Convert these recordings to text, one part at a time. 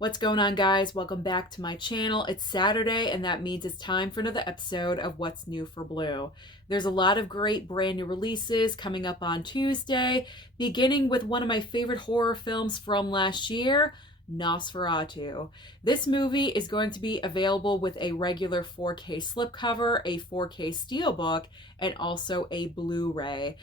What's going on, guys? Welcome back to my channel. It's Saturday, and that means it's time for another episode of What's New for Blue. There's a lot of great brand new releases coming up on Tuesday, beginning with one of my favorite horror films from last year, Nosferatu. This movie is going to be available with a regular 4K slipcover, a 4K steelbook, and also a Blu-ray.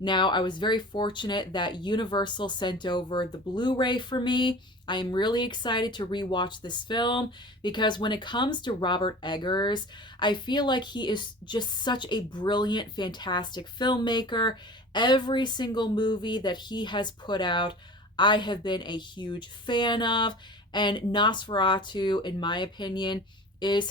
Now, I was very fortunate that Universal sent over the Blu-ray for me. I am really excited to rewatch this film because when it comes to Robert Eggers, I feel like he is just such a brilliant, fantastic filmmaker. Every single movie that he has put out, I have been a huge fan of, and Nosferatu, in my opinion, is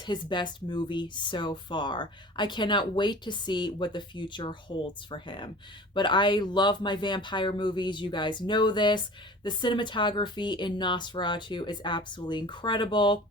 his best movie so far. I cannot wait to see what the future holds for him. But I love my vampire movies. You guys know this. The cinematography in Nosferatu is absolutely incredible.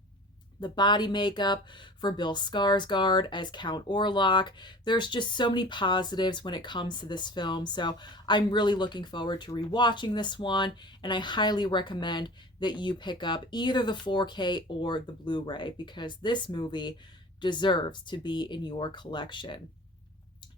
The body makeup for Bill Skarsgård as Count Orlok. There's just so many positives when it comes to this film, so I'm really looking forward to rewatching this one, and I highly recommend that you pick up either the 4K or the Blu-ray because this movie deserves to be in your collection.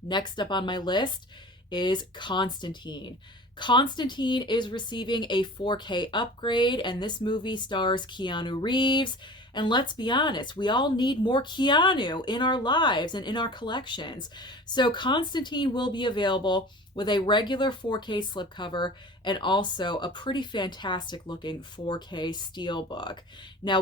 Next up on my list is Constantine. Constantine is receiving a 4K upgrade, and this movie stars Keanu Reeves. And let's be honest, we all need more Keanu in our lives and in our collections. So Constantine will be available with a regular 4K slipcover and also a pretty fantastic looking 4K steelbook. Now,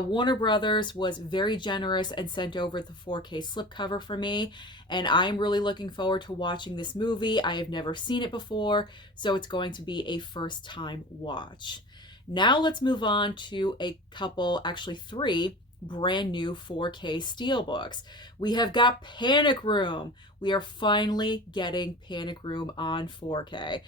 Warner Brothers was very generous and sent over the 4K slipcover for me, and I'm really looking forward to watching this movie. I have never seen it before, so it's going to be a first time watch. Now let's move on to a couple, actually three, brand new 4K steelbooks. We have got Panic Room. We are finally getting Panic Room on 4K.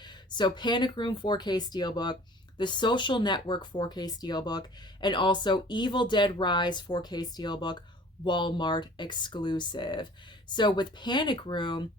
So Panic Room 4K steelbook, The Social Network 4K steelbook, and also Evil Dead Rise 4K steelbook, Walmart exclusive. So with Panic Room,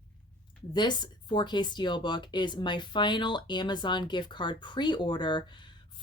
this 4K steelbook is my final Amazon gift card pre-order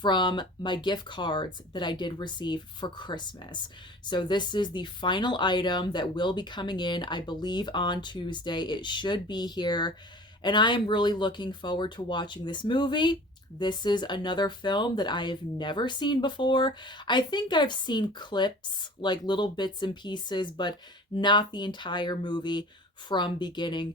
from my gift cards that I did receive for Christmas. So this is the final item that will be coming in, I believe, on Tuesday. It should be here, and I am really looking forward to watching this movie. This is another film that I have never seen before. I think I've seen clips, like little bits and pieces, but not the entire movie from beginning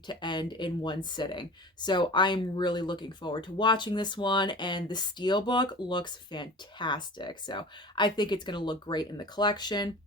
to end in one sitting. So I'm really looking forward to watching this one, and the steelbook looks fantastic. So I think it's going to look great in the collection.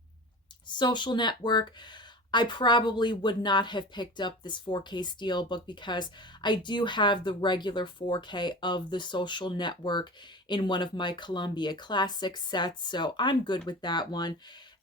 Social Network, I probably would not have picked up this 4K steelbook because I do have the regular 4K of the Social Network in one of my Columbia Classic sets, so I'm good with that one.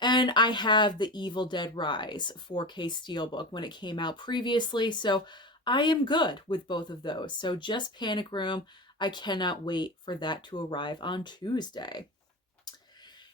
And I have the Evil Dead Rise 4K steelbook when it came out previously, so I am good with both of those. So just Panic Room, I cannot wait for that to arrive on Tuesday.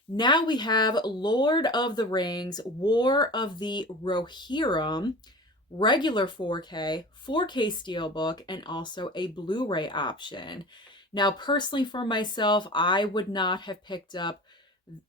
Now we have Lord of the Rings, War of the Rohirrim, regular 4K, 4K steelbook, and also a Blu-ray option. Now, personally for myself, I would not have picked up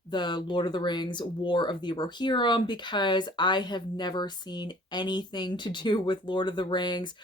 the Lord of the Rings, War of the Rohirrim, because I have never seen anything to do with Lord of the Rings.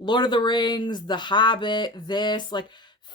Lord of the Rings, The Hobbit,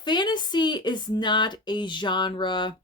fantasy is not a genre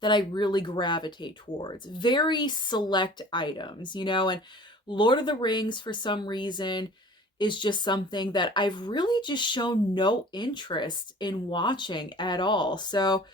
that I really gravitate towards. Very select items, and Lord of the Rings, for some reason, is just something that I've really just shown no interest in watching at all. So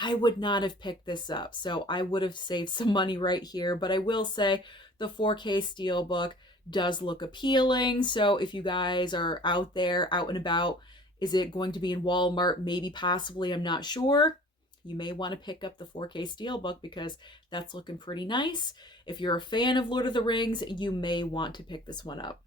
I would not have picked this up. So I would have saved some money right here. But I will say the 4K steelbook does look appealing. So if you guys are out there, out and about, is it going to be in Walmart? Maybe, possibly, I'm not sure. You may want to pick up the 4K steelbook because that's looking pretty nice. If you're a fan of Lord of the Rings, you may want to pick this one up.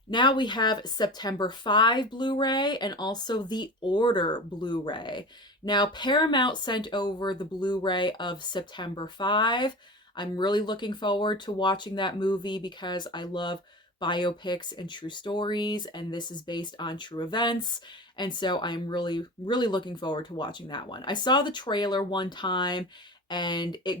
Now we have September 5 Blu-ray and also the Order Blu-ray. Now Paramount sent over the Blu-ray of September 5. I'm really looking forward to watching that movie because I love biopics and true stories, and this is based on true events. And so I'm really, really looking forward to watching that one. I saw the trailer one time and it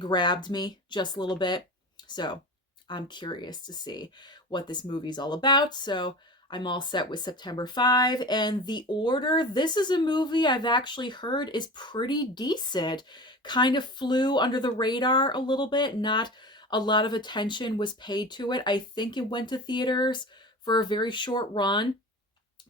grabbed me just a little bit. So I'm curious to see what this movie's all about. So I'm all set with September 5. And The Order, this is a movie I've actually heard is pretty decent. Kind of flew under the radar a little bit. Not a lot of attention was paid to it. I think it went to theaters for a very short run,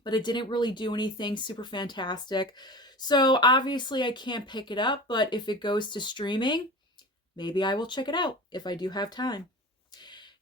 but it didn't really do anything super fantastic. So obviously I can't pick it up, but if it goes to streaming, maybe I will check it out if I do have time.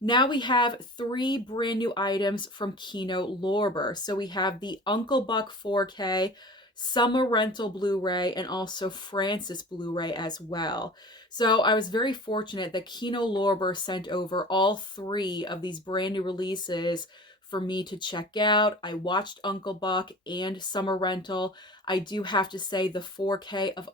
Now we have 3 brand new items from Kino Lorber. So we have the Uncle Buck 4K, Summer Rental Blu-ray, and also Francis Blu-ray as well. So I was very fortunate that Kino Lorber sent over all 3 of these brand new releases for me to check out. I watched Uncle Buck and Summer Rental. I do have to say the 4K of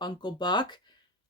Uncle Buck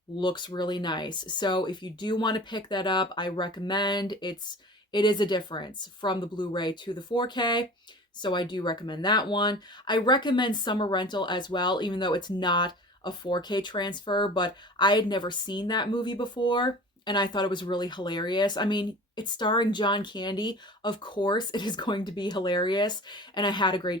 looks really nice. So if you do want to pick that up, I recommend. It is a difference from the Blu-ray to the 4K. So I do recommend that one. I recommend Summer Rental as well, even though it's not a 4K transfer, but I had never seen that movie before and I thought it was really hilarious. I mean, it's starring John Candy. Of course, it is going to be hilarious, and I had a great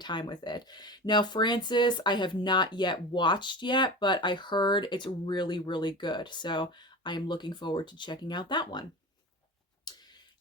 time with it. Now, Francis, I have not yet watched yet, but I heard it's really, really good. So I am looking forward to checking out that one.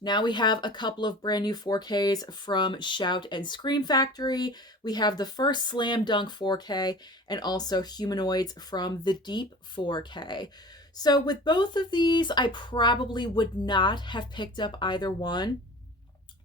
Now we have a couple of brand new 4Ks from Shout and Scream Factory. We have the first Slam Dunk 4K and also Humanoids from the Deep 4K. So with both of these, I probably would not have picked up either one.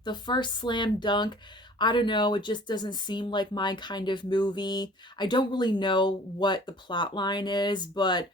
The first Slam Dunk, I don't know, it just doesn't seem like my kind of movie. I don't really know what the plot line is, but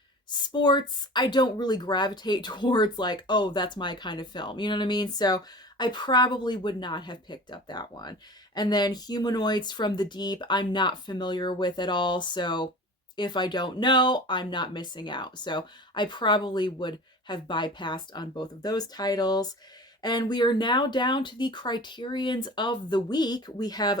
sports, I don't really gravitate towards like, oh, that's my kind of film. You know what I mean? So I probably would not have picked up that one. And then Humanoids from the Deep, I'm not familiar with at all. So if I don't know, I'm not missing out. So I probably would have bypassed on both of those titles. And we are now down to the Criterions of the week. We have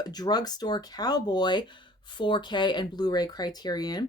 Drugstore Cowboy 4K and Blu-ray Criterion,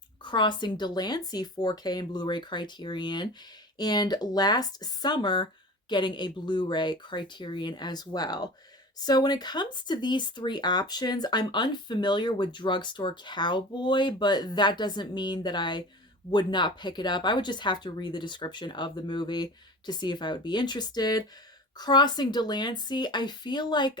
Crossing Delancy 4K and Blu-ray Criterion, and last summer getting a Blu-ray Criterion as well. So when it comes to these 3 options, I'm unfamiliar with Drugstore Cowboy, but that doesn't mean that I would not pick it up. I would just have to read the description of the movie to see if I would be interested. Crossing Delancey, I feel like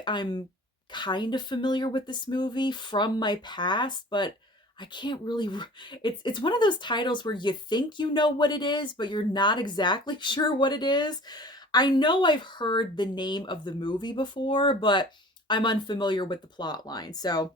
I'm kind of familiar with this movie from my past, but I can't really, it's one of those titles where you think you know what it is, but you're not exactly sure what it is. I know I've heard the name of the movie before, but I'm unfamiliar with the plot line, so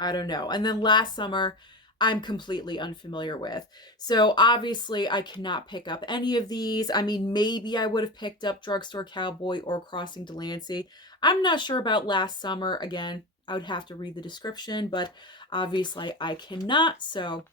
I don't know. And then last summer, I'm completely unfamiliar with. So obviously I cannot pick up any of these. I mean, maybe I would have picked up Drugstore Cowboy or Crossing Delancey. I'm not sure about last summer. Again, I would have to read the description, but obviously I cannot, so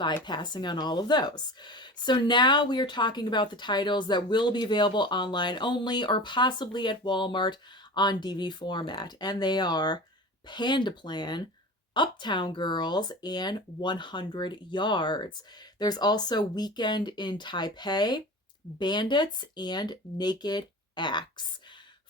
bypassing on all of those. So now we are talking about the titles that will be available online only or possibly at Walmart on DVD format, and they are Panda Plan, Uptown Girls, and 100 Yards. There's also Weekend in Taipei, Bandits, and Naked Acts.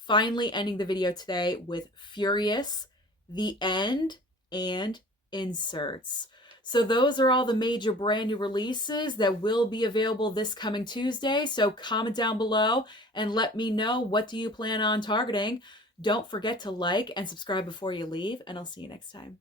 Finally ending the video today with Furious, The End, and Inserts. So those are all the major brand new releases that will be available this coming Tuesday. So comment down below and let me know, what do you plan on targeting? Don't forget to like and subscribe before you leave, and I'll see you next time.